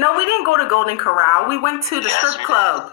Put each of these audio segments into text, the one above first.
No, we didn't go to Golden Corral. We went to the strip club.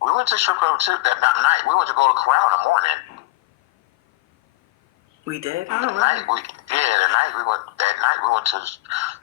We went to the strip club too that night. We went to Golden Corral in the morning. We did? The night we went to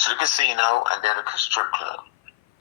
the casino and then the strip club.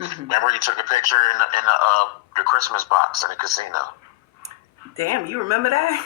Mm-hmm. Remember you took a picture in the Christmas box in the casino. Damn, you remember that?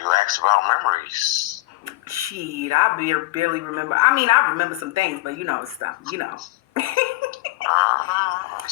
You asked about memories. Shit, I barely remember. I mean, I remember some things, but stuff,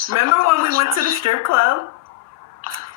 Remember when we went to the strip club?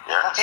Yes.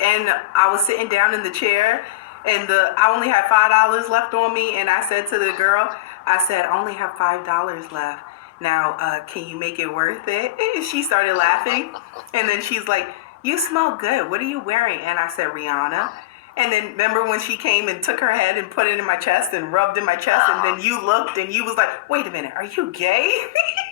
And I was sitting down in the chair, and I only had $5 left on me, and I said to the girl, I said, I only have $5 left. Now, can you make it worth it? And she started laughing, and then she's like, you smell good. What are you wearing? And I said, Rihanna. And then remember when she came and took her head and put it in my chest and rubbed in my chest, and then you looked and you was like, wait a minute, are you gay?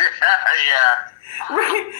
Yeah. Right.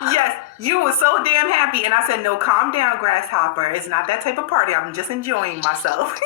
Yes, you were so damn happy. And I said, no, calm down, Grasshopper. It's not that type of party. I'm just enjoying myself.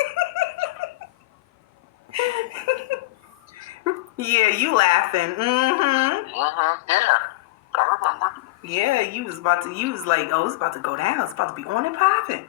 Yeah, you laughing. Mm-hmm. Yeah, I remember. Yeah, you was like, oh, it's about to go down. It's about to be on and popping.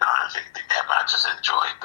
I just enjoyed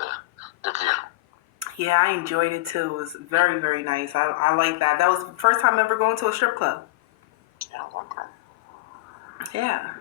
the view. Yeah, I enjoyed it too. It was very, very nice. I like that. That was the first time ever going to a strip club. Yeah, okay. Yeah.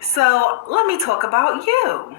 So let me talk about you.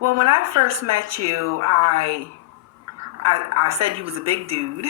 Well, when I first met you, I said you was a big dude.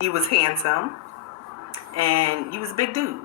You was handsome, and you was a big dude.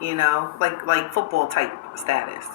Like football type status.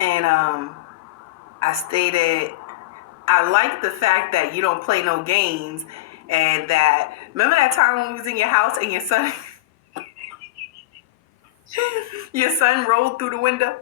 And I stated I like the fact that you don't play no games, and that remember that time when we was in your house and your son rolled through the window.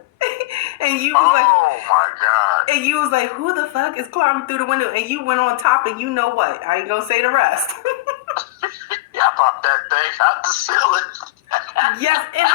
And you was like, oh my God. And you was like, who the fuck is climbing through the window? And you went on top, and you know what? I ain't gonna say the rest. Yeah, I popped that thing out the ceiling. Yes, and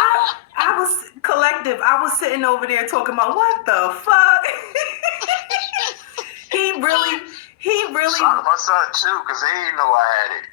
I was collective. I was sitting over there talking about what the fuck. He really. Shocked my son too, because he didn't know I had it.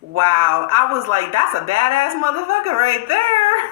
Wow, I was like, that's a badass motherfucker right there.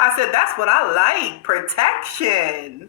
I said, that's what I like, protection.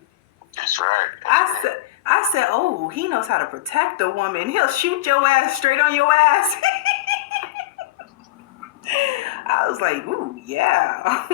That's right. I said, oh, he knows how to protect a woman. He'll shoot your ass straight on your ass. I was like, ooh, yeah.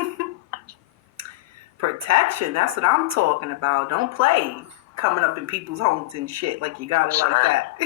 Protection, that's what I'm talking about. Don't play coming up in people's homes and shit like you got it like that.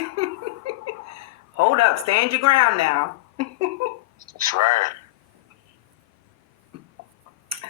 Hold up, stand your ground now. That's right.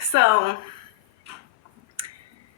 So,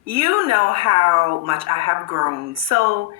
you know how much I have grown. So,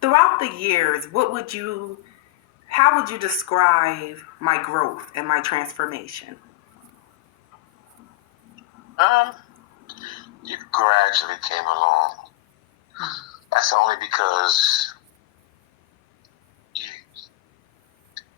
throughout the years, how would you describe my growth and my transformation? You gradually came along. That's only because you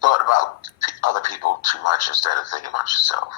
thought about other people too much instead of thinking about yourself.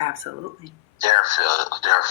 Absolutely. Their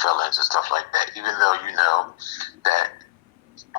feelings and stuff like that. Even though you know that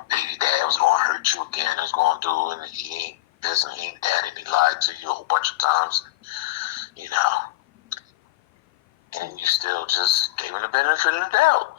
baby dad was going to hurt you again, was going to do, and he ain't this and he ain't that, and he lied to you a whole bunch of times, and you still just gave him the benefit of the doubt.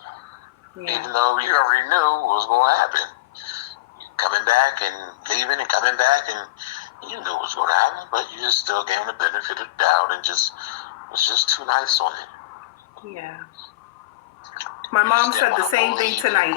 Yeah. Even though you already knew what was going to happen. Coming back and leaving and coming back, and you knew what was going to happen, but you just still gave him the benefit of the doubt and was just too nice on it. Yeah. My mom said the same thing tonight.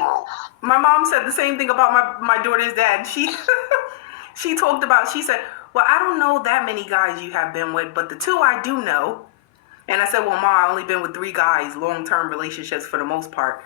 My mom said the same thing about my daughter's dad. She said, well, I don't know that many guys you have been with, but the two I do know. And I said, well, Ma, I only been with 3 guys, long-term relationships for the most part.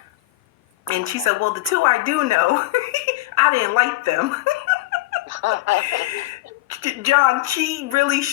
And she said, well, the 2 I do know, I didn't like them. John, she really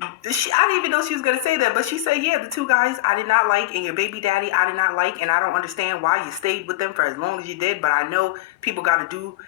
I didn't even know she was going to say that, but she said, yeah, the 2 guys I did not like, and your baby daddy I did not like, and I don't understand why you stayed with them for as long as you did, but I know people got to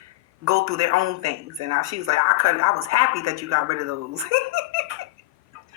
go through their own things. And she was like, I was happy that you got rid of those.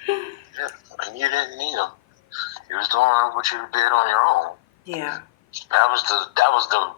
Yeah, and you didn't need them. You was doing what you did on your own. Yeah. That was the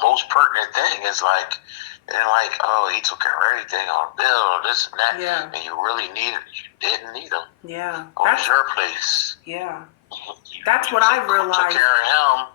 most pertinent thing is like, and like, oh, he took care of everything on bill or this and that, Yeah. and you really needed, you didn't need him. Yeah. On your place. Yeah. That's what I realized. Took care of him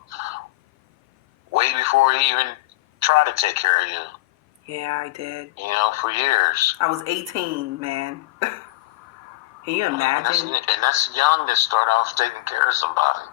way before he even tried to take care of you. Yeah, I did. You know, for years. I was 18, man. Can you imagine? And that's young to start off taking care of somebody.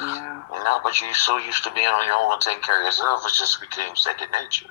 Yeah. You know, but you're so used to being on your own and taking care of yourself, it just became second nature.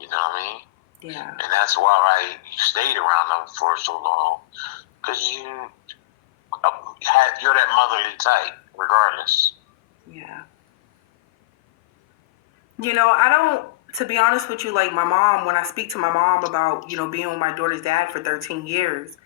You know what I mean? Yeah. And that's why you stayed around them for so long. Because you're that motherly type, regardless. Yeah. You know, I don't, to be honest with you, like my mom, when I speak to my mom about, you know, being with my daughter's dad for 13 years,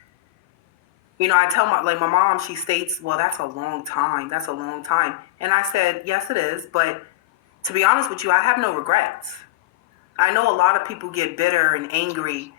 you know, I tell my mom, she states, well, that's a long time. That's a long time. And I said, yes, it is. But to be honest with you, I have no regrets. I know a lot of people get bitter and angry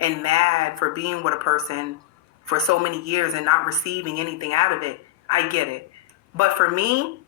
and mad for being with a person for so many years and not receiving anything out of it. I get it. But for me,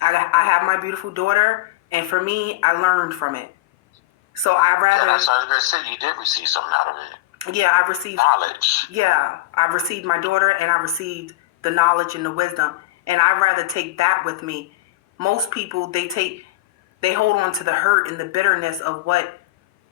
I have my beautiful daughter, and for me, I learned from it. So I'd rather... Yeah, that's what I was going to say. You did receive something out of it. Yeah, I've received... knowledge. Yeah, I've received my daughter, and I received the knowledge and the wisdom. And I'd rather take that with me. Most people, they hold on to the hurt and the bitterness of what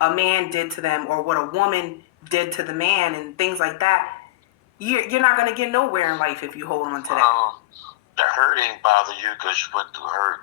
a man did to them or what a woman did to the man and things like that. You're not going to get nowhere in life if you hold on to that. The hurt ain't bother you because you went through hurt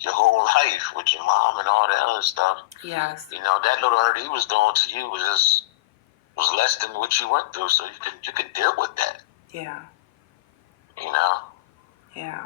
your whole life with your mom and all that other stuff. Yes. You know, that little hurt he was doing to you was less than what you went through, so you can deal with that. Yeah. You know? Yeah.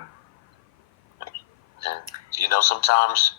And, you know, sometimes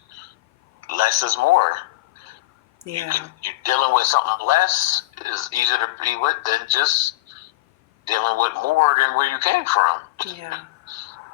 less is more. Yeah. You're dealing with something less is easier to be with than just dealing with more than where you came from. Yeah.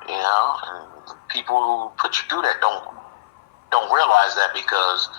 You know, and people who put you through that don't realize that because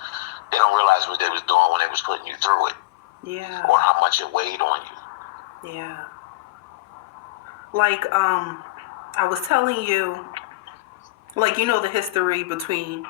they don't realize what they was doing when they was putting you through it. Yeah. Or how much it weighed on you. Yeah. Like, I was telling you, like, you know, the history between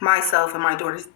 myself and my daughter's,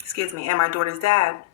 excuse me, and my daughter's dad.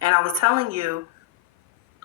And I was telling you,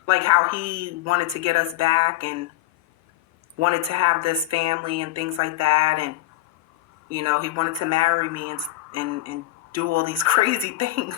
like, how he wanted to get us back and wanted to have this family and things like that. And, you know, he wanted to marry me and do all these crazy things.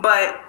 But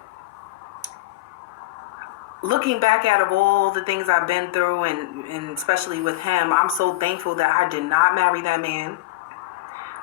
looking back at of all the things I've been through and especially with him, I'm so thankful that I did not marry that man.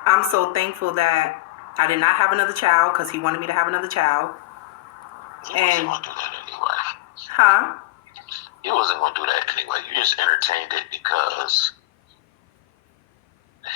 I'm so thankful that I did not have another child because he wanted me to have another child. You wasn't going to do that anyway. Huh? You wasn't going to do that anyway. You just entertained it because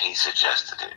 he suggested it.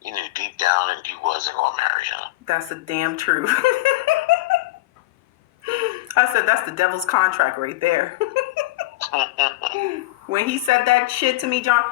You knew deep down that you wasn't going to marry him. That's the damn truth. I said, that's the devil's contract right there. When he said that shit to me, John,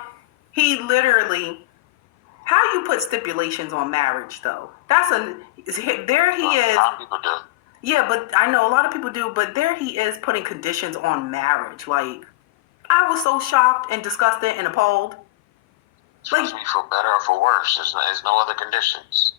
he literally... How you put stipulations on marriage, though? There he is. A lot of people do. Yeah, but I know a lot of people do, but there he is putting conditions on marriage. Like, I was so shocked and disgusted and appalled. It's supposed to be for better or for worse. There's no other conditions.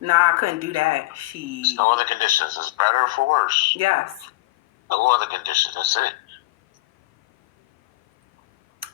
Nah, I couldn't do that. There's no other conditions. It's better or for worse. Yes. No other conditions. That's it.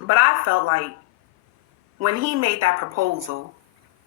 But I felt like when he made that proposal,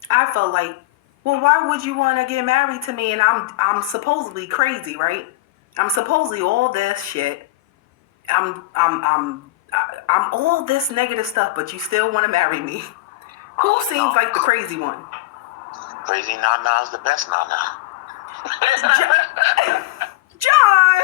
I felt like, well, why would you want to get married to me? And I'm supposedly crazy, right? I'm supposedly all this shit. I'm all this negative stuff, but you still want to marry me. Who seems like the crazy one? Crazy Nana is the best Nana. John!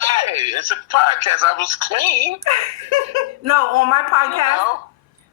Hey, it's a podcast. I was clean. No, on my podcast. You know?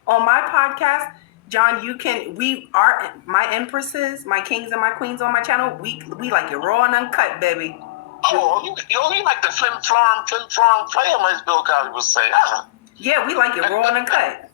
On my podcast, John, my empresses, my kings and my queens on my channel, we like it raw and uncut, baby. Oh, you like the flim flom flam, as Bill Cosby would say, huh? Yeah, we like it raw and uncut.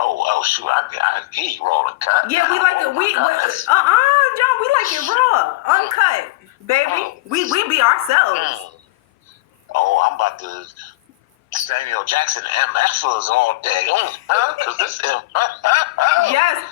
Oh, shoot, I eat raw and cut. Yeah, we like it. John, we like it raw, uncut, baby. We be ourselves. Oh, I'm about to Samuel Jackson MFers all day. Because this M. Yes,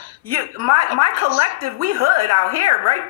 my collective, we hood out here, right?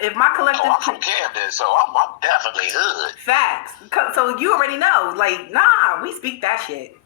If my collective, I'm from Camden, so I'm definitely hood. Facts. So you already know, like, nah, we speak that shit.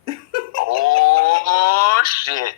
Oh shit!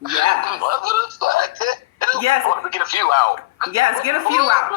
Yeah. Motherfucker. Yes. Let me get a few out. Yes, get a few out.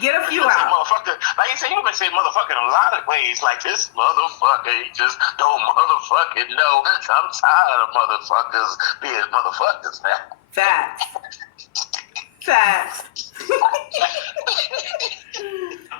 Get a few out. Motherfucker. Like you say, you been saying motherfucker in a lot of ways. Like this motherfucker, he just don't motherfucking know. I'm tired of motherfuckers being motherfuckers now. Facts. Facts.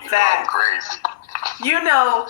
Facts. Crazy. You know,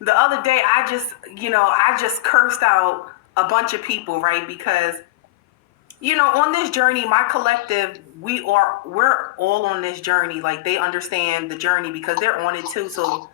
the other day I just cursed out a bunch of people, right? Because, you know, on this journey, my collective, we're all on this journey. Like, they understand the journey because they're on it too. So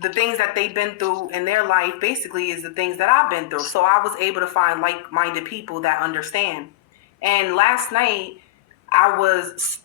the things that they've been through in their life basically is the things that I've been through. So I was able to find like-minded people that understand. And last night I was,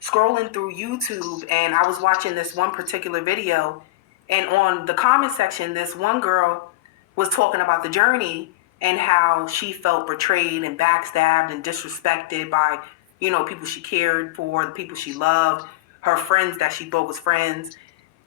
scrolling through YouTube, and I was watching this one particular video, and on the comment section, this one girl was talking about the journey and how she felt betrayed and backstabbed and disrespected by, people she cared for, the people she loved, her friends that she thought was friends.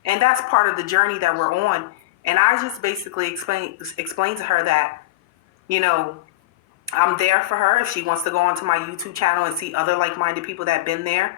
And that's part of the journey that we're on. And I just basically explained to her that, I'm there for her if she wants to go onto my YouTube channel and see other like-minded people that have been there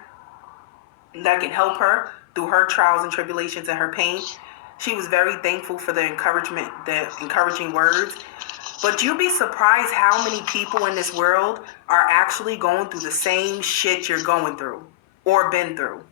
that can help her through her trials and tribulations and her pain. She was very thankful for the encouraging words. But you'd be surprised how many people in this world are actually going through the same shit you're going through or been through.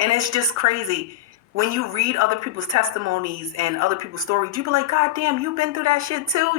And it's just crazy. When you read other people's testimonies and other people's stories, you be like, God damn, you've been through that shit too.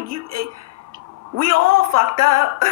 We all fucked up.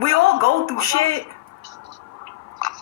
We all go through shit.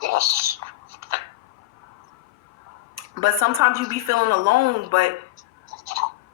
Yes. But sometimes you be feeling alone, but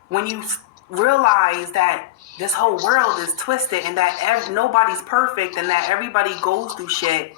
when you realize that this whole world is twisted and that nobody's perfect and that everybody goes through shit,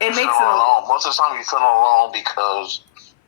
it makes it alone. Most of the time you're feeling alone because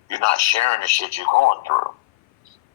you're not sharing the shit you're going through.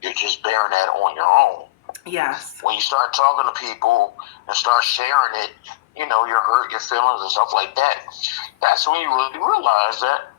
You're just bearing that on your own. Yes. When you start talking to people and start sharing it, your hurt, your feelings and stuff like that, that's when you really realize that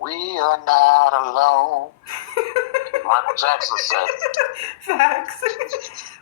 we are not alone. Michael Jackson said. Facts.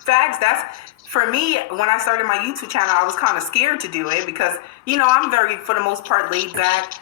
Facts. That's, for me, when I started my YouTube channel, I was kind of scared to do it because, I'm very, for the most part, laid back.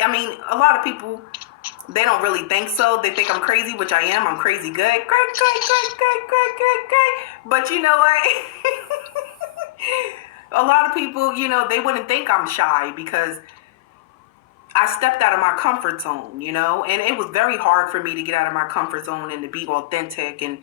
I mean, a lot of people, they don't really think so. They think I'm crazy, which I am. I'm crazy good. Great. But you know what? A lot of people, they wouldn't think I'm shy because I stepped out of my comfort zone, and it was very hard for me to get out of my comfort zone and to be authentic and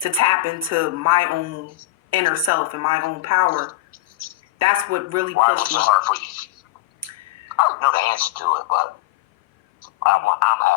to tap into my own inner self and my own power. That's what really pushed me. Why was it hard for you? I don't know the answer to it, but I'm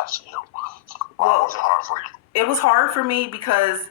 asking you. Why was it hard for you? It was hard for me because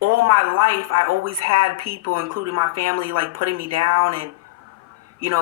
all my life I always had people, including my family, like putting me down and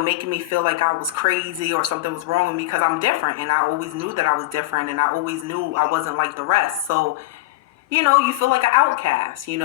making me feel like I was crazy or something was wrong with me because I'm different, and I always knew that I was different, and I always knew I wasn't like the rest. So, you feel like an outcast, you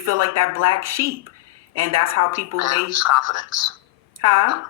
feel like that black sheep, and that's how people made confidence. Huh?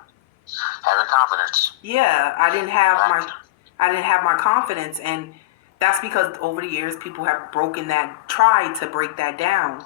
Having confidence. Yeah, I didn't have my confidence, and that's because over the years people have tried to break that down.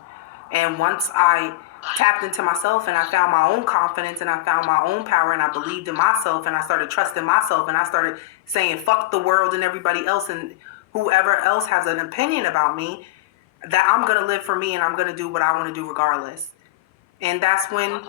And once I tapped into myself and I found my own confidence and I found my own power and I believed in myself and I started trusting myself and I started saying fuck the world and everybody else and whoever else has an opinion about me, that I'm going to live for me and I'm going to do what I want to do regardless. And that's when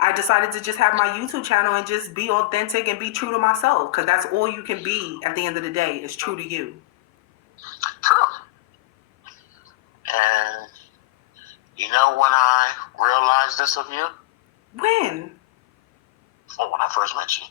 I decided to just have my YouTube channel and just be authentic and be true to myself, because that's all you can be at the end of the day, is true to you. True. And you know when I realized this of you? When? Oh, when I first met you.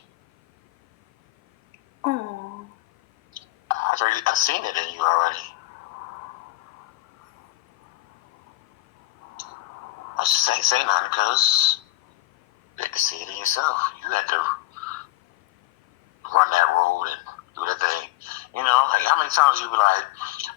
Oh. I've seen it in you already. I was just saying that because you had to see it in yourself. You had to run that road and do that thing. You know, like how many times you be like,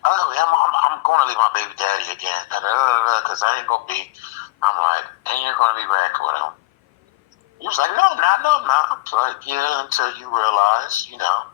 oh, yeah, I'm going to leave my baby daddy again, because I ain't gonna be. I'm like, and you're gonna be back with him. He was like, no, I'm not. No, I'm not. I was like, yeah, until you realize, you know,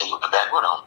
that you'll be back with him.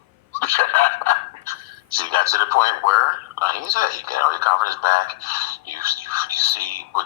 So you got to the point where, like you said, you get all your confidence back. You see what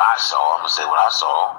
I saw. I'm gonna say what I saw,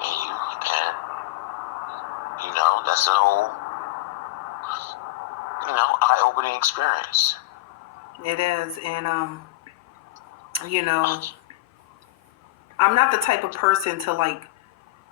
and you know that's a whole eye-opening experience. It is, and you know, I'm not the type of person to like,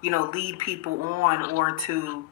you know, lead people on or to,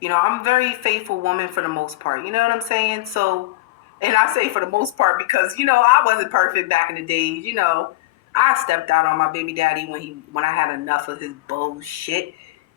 you know, I'm a very faithful woman for the most part. You know what I'm saying? So, and I say for the most part because, you know, I wasn't perfect back in the days. You know, I stepped out on my baby daddy when I had enough of his bullshit.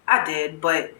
I did, but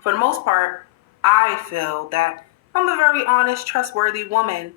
for the most part, I feel that I'm a very honest, trustworthy woman,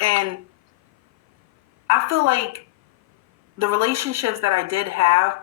and I feel like the relationships that I did have,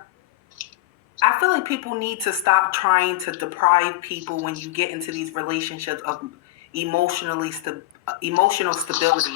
I feel like people need to stop trying to deprive people when you get into these relationships of emotional stability.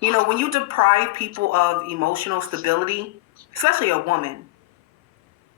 You know, when you deprive people of emotional stability, especially a woman,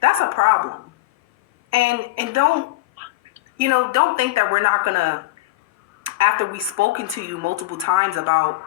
that's a problem. And don't, you know, don't think that we're not gonna, after we've spoken to you multiple times about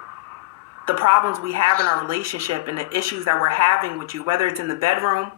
the problems we have in our relationship and the issues that we're having with you, whether it's in the bedroom,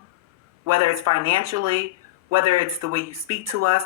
whether it's financially, whether it's the way you speak to us.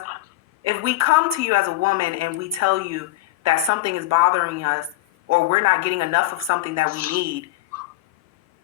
If we come to you as a woman and we tell you that something is bothering us or we're not getting enough of something that we need,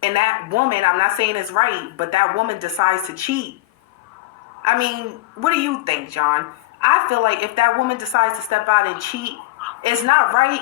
and that woman, I'm not saying it's right, but that woman decides to cheat. I mean, what do you think, John? I feel like if that woman decides to step out and cheat, it's not right,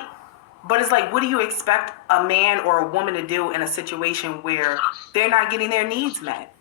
but it's like, what do you expect a man or a woman to do in a situation where they're not getting their needs met?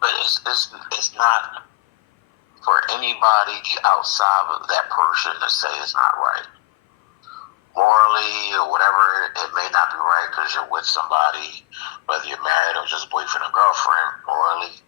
But it's not for anybody outside of that person to say it's not right. Morally or whatever, it may not be right because you're with somebody, whether you're married or just boyfriend or girlfriend, morally.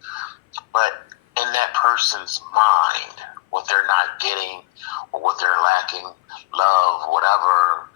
But in that person's mind, what they're not getting or what they're lacking, love, whatever,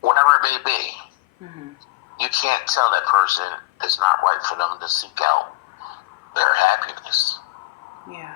whatever it may be, you can't tell that person it's not right for them to seek out their happiness. Yeah.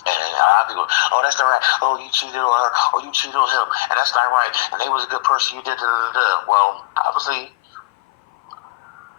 And a lot of people, oh, that's not right. Oh, you cheated on her. Oh, you cheated on him. And that's not right. And they was a good person. You did da-da-da-da. Well, obviously,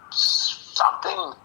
something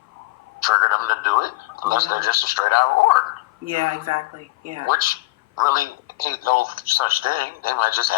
triggered them to do it, unless they're just a straight-out whore. Yeah, exactly. Yeah. Which really ain't no such thing. They might just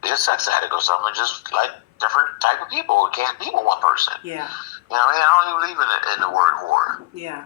be a sex addict or something, just like different type of people. It can't be with one person. Yeah. You know, I don't even believe in the word whore. Yeah.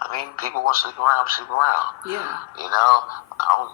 I mean, people want to sleep around. Yeah. You know, I don't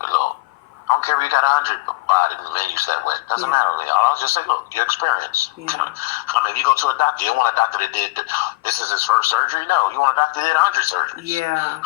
care if you got 100 body men you slept with. Doesn't matter to me. I'll just say, look, your experience. Yeah. I mean, if you go to a doctor, you don't want a doctor that did this is his first surgery. No, you want a doctor that did 100 surgeries. Yeah.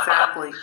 Exactly.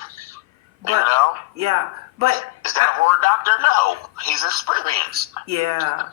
But, you know? Yeah. But is that a whore doctor? No, he's experienced. Yeah.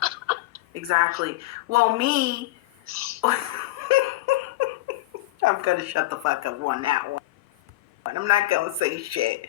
Exactly. Well, me. I'm gonna shut the fuck up on that one. I'm not gonna say shit.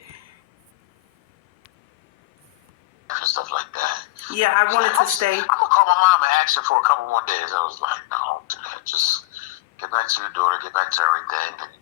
Stuff like that. Yeah, I wanted to stay. I'm gonna call my mom and ask her for a couple more days. I was like, no, don't do that. Just get back to your daughter, get back to everything. And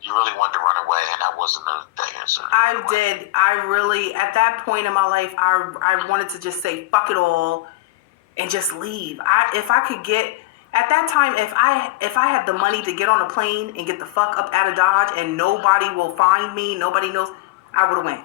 you really wanted to run away, and that wasn't the answer. I did. I really, at that point in my life, I wanted to just say fuck it all and just leave. If I could get. At that time, if I had the money to get on a plane and get the fuck up out of Dodge and nobody will find me, nobody knows, I would have went.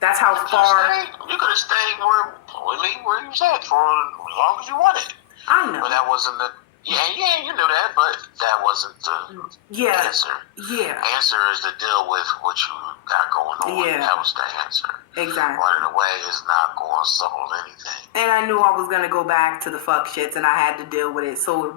That's how far. You could have stayed where you was at for as long as you wanted. I know. But that wasn't the. Yeah, you knew that, but that wasn't the answer. Yeah. The answer is to deal with what you got going on. Yeah. That was the answer. Exactly. Running away is not going to solve anything. And I knew I was going to go back to the fuck shits and I had to deal with it. So it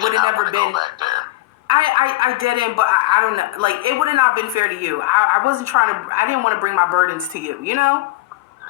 would have never been. Go back there. I didn't, but I don't know. Like, it would have not been fair to you. I wasn't trying to. I didn't want to bring my burdens to you, you know?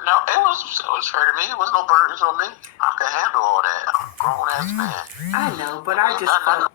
No, it was fair to me. It was no burdens on me. I could handle all that. I'm a grown ass man. I know, but I just felt.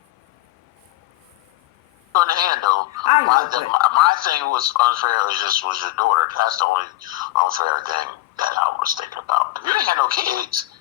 On the handle. I know, My thing was unfair. Was your daughter. That's the only unfair thing that I was thinking about. If you didn't have no kids,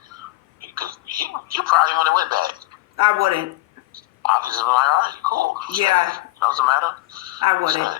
you probably would have went back. I wouldn't. I was just like, all right, cool. Yeah. Doesn't matter. I wouldn't.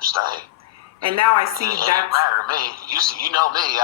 Stay. And now I see it that. It matter to me. You know me.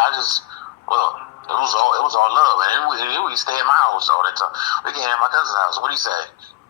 It was all love, and we stay at my house all the time. We can't at my cousin's house. What do you say?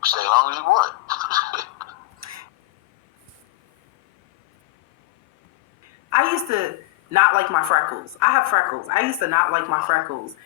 Stay as long as you want. I used to not like my freckles. I have freckles. I used to not like my freckles.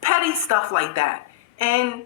Petty stuff like that. And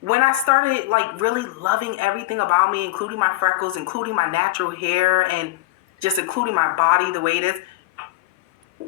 when I started like really loving everything about me, including my freckles, including my natural hair, and just including my body the way it is,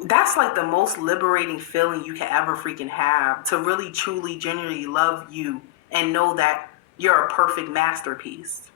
that's like the most liberating feeling you can ever freaking have, to really truly genuinely love you and know that you're a perfect masterpiece.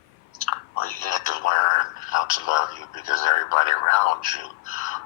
Well, you have to learn how to love you, because everybody around you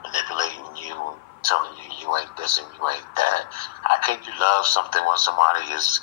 manipulating you, telling you ain't this and you ain't that. How can you love something when somebody is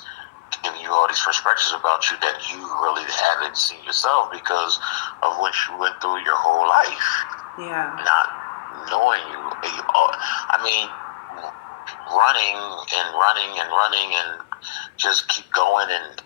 giving you all these perspectives about you that you really haven't seen yourself because of what you went through your whole life? Yeah. Not knowing you. I mean, running and just keep going, and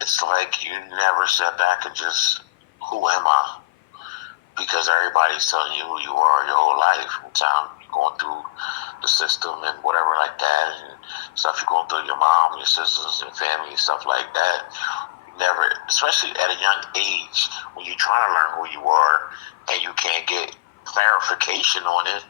it's like you never sit back and just, who am I? Because everybody's telling you who you are your whole life. From time you're going through the system and whatever like that, and stuff you're going through, your mom, your sisters, your family, stuff like that. You never, especially at a young age, when you're trying to learn who you are and you can't get clarification on it,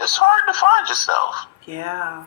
it's hard to find yourself. Yeah.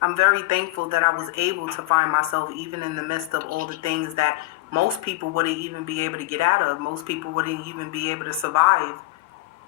I'm very thankful that I was able to find myself even in the midst of all the things that most people wouldn't even be able to get out of. Most people wouldn't even be able to survive,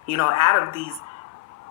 out of these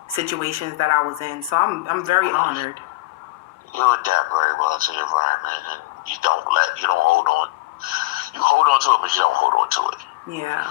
situations that I was in. So I'm very honored. You adapt very well to your environment, and you don't hold on. You hold on to it, but you don't hold on to it. Yeah.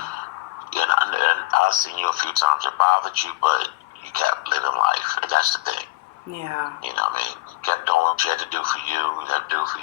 And I've seen you a few times. It bothered you, but you kept living life, and that's the thing. Yeah. You know what I mean? You kept doing what you had to do for you. You had to do for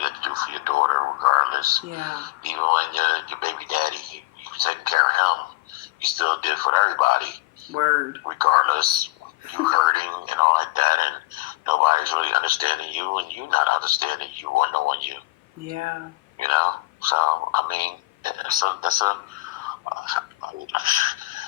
your daughter, regardless. Yeah. Even when your baby daddy, you were taking care of him, you still did for everybody. Word. Regardless, you hurting and all like that, and nobody's really understanding you, and you not understanding you or knowing you. Yeah. So I mean,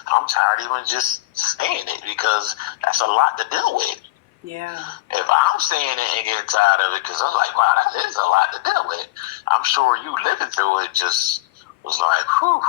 I'm tired even just saying it, because that's a lot to deal with. Yeah. If I'm saying it and getting tired of it, because I'm like, wow, that is a lot to deal with. I'm sure you living through it just was like, whew.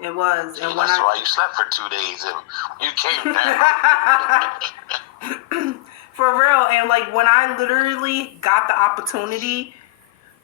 It was. And that's why you slept for 2 days and you came down. For real. And like when I literally got the opportunity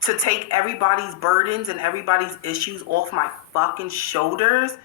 to take everybody's burdens and everybody's issues off my fucking shoulders,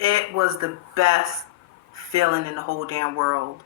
it was the best feeling in the whole damn world.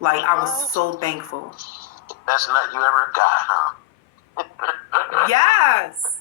Like, I was so thankful. The best nut you ever got, huh? Yes.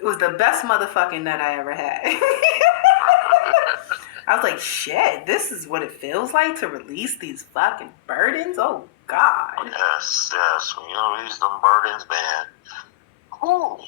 It was the best motherfucking nut I ever had. I was like, shit, this is what it feels like to release these fucking burdens? Oh, God. Yes. When you release them burdens, man, whew.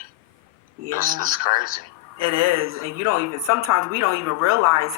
Yeah. It's crazy. It is. And sometimes we don't even realize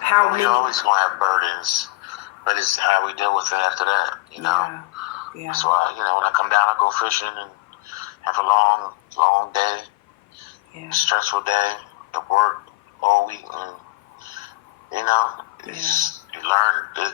how we always gonna have burdens, but it's how we deal with it after that, Yeah. That's why, when I come down, I go fishing and have a long day, stressful day at work all week, and you learn to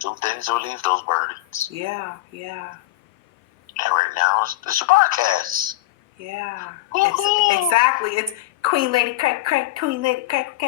do things to relieve those burdens. Yeah. And right now, it's a podcast. Yeah. Exactly. It's Queen Lady Crack, Queen Lady Crack.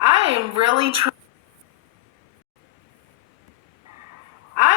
I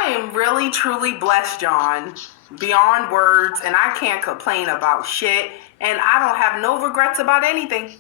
am really truly blessed, John, beyond words, and I can't complain about shit, and I don't have no regrets about anything.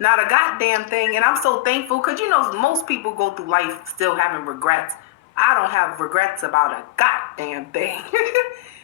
Not a goddamn thing. And I'm so thankful, because most people go through life still having regrets. I don't have regrets about a goddamn thing.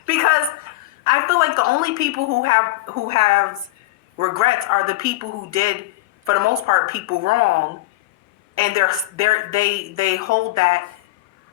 Because I feel like the only people who have regrets are the people who did, for the most part, people wrong, and they hold that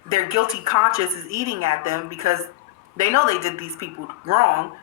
their guilty conscience is eating at them because they know they did these people wrong.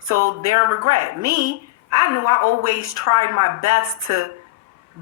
So they're in regret. Me, I knew I always tried my best to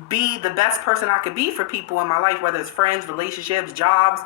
be the best person I could be for people in my life, whether it's friends, relationships, jobs.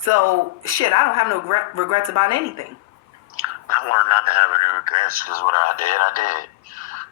So shit, I don't have no regrets about anything. I learned not to have any regrets because what I did.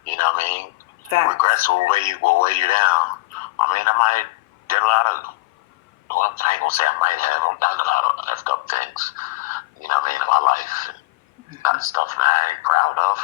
You know what I mean? Facts. Regrets will weigh you down. I mean, I might did a lot of. Well, I ain't gonna say I might have. I've done a lot of effed up things. You know what I mean, in my life. Not stuff that I ain't proud of.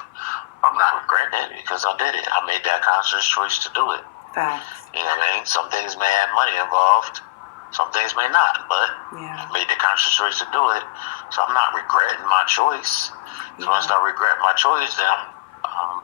I'm not regretting it because I did it. I made that conscious choice to do it. Facts. You know what I mean? Some things may have money involved. Some things may not, but I made the conscious choice to do it. So I'm not regretting my choice. So once I regret my choice, then I'm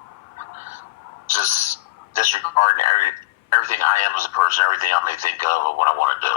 just disregarding everything I am as a person, everything I may think of or what I want to do.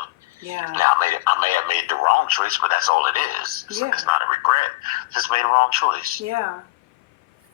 Yeah. Now I may have made the wrong choice, but that's all it is. It's not a regret. Just made a wrong choice. Yeah.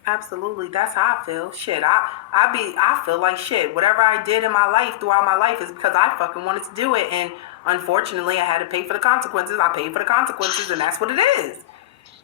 Absolutely. That's how I feel. Shit. I feel like shit. Whatever I did in my life throughout my life is because I fucking wanted to do it, and unfortunately I had to pay for the consequences. I paid for the consequences, and that's what it is.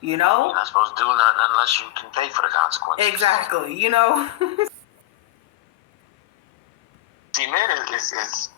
You know? You're not supposed to do nothing unless you can pay for the consequences. Exactly. You know? See, men is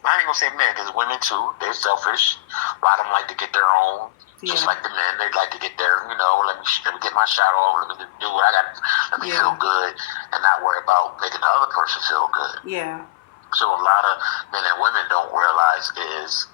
I ain't gonna say men, because women too, they're selfish. A lot of them like to get their own. Just like the men, they like to get their, let me get my shot off, let me do what I got, let me feel good, and not worry about making the other person feel good. Yeah. So a lot of men and women don't realize is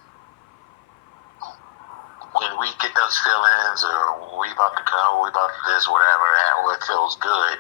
when we get those feelings, or we about to come, or we about to this, whatever, or it feels good,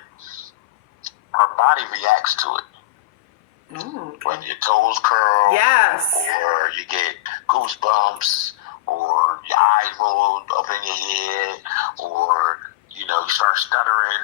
our body reacts to it. Okay. Whether your toes curl, yes, or you get goosebumps, or your eyes roll up in your head, or you start stuttering.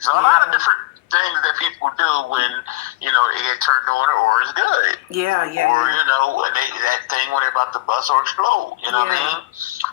So a lot of different things that people do when it get turned on, or it's good. Yeah. Or that thing when they're about to bust or explode. You know what I mean?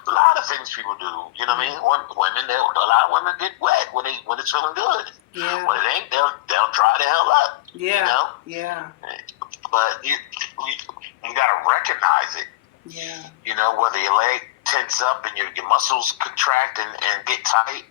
A lot of things people do. You know what I mean? Women, a lot of women get wet when it's feeling good. Yeah. When it ain't, they'll dry the hell up. Yeah. Yeah. But you gotta recognize it. Yeah. Whether your leg tense up and your muscles contract and get tight.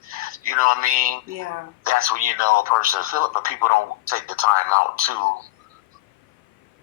You know what I mean? Yeah. That's when a person feel it. But people don't take the time out to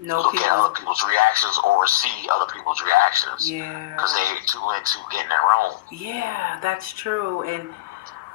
look at other people's reactions or see other people's reactions. Yeah. Because they're too into getting their own. Yeah, that's true. And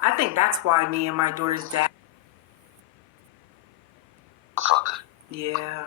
I think that's why me and my daughter's dad. Yeah.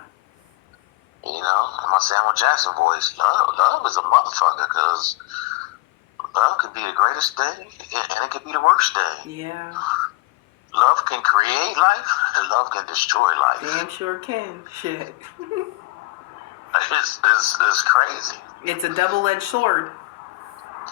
In my Samuel Jackson voice, love is a motherfucker, because love can be the greatest thing and it can be the worst thing. Yeah. Love can create life and love can destroy life. Damn sure can. Shit. It's crazy. It's a double-edged sword.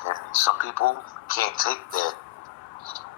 And some people can't take that.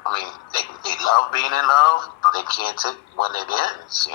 I mean, they love being in love, but they can't take when it ends.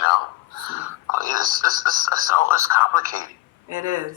It's complicated. It is.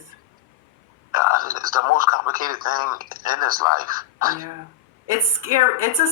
It's the most complicated thing in this life. Yeah. It's scary. It's a.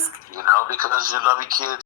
Because you love your kids.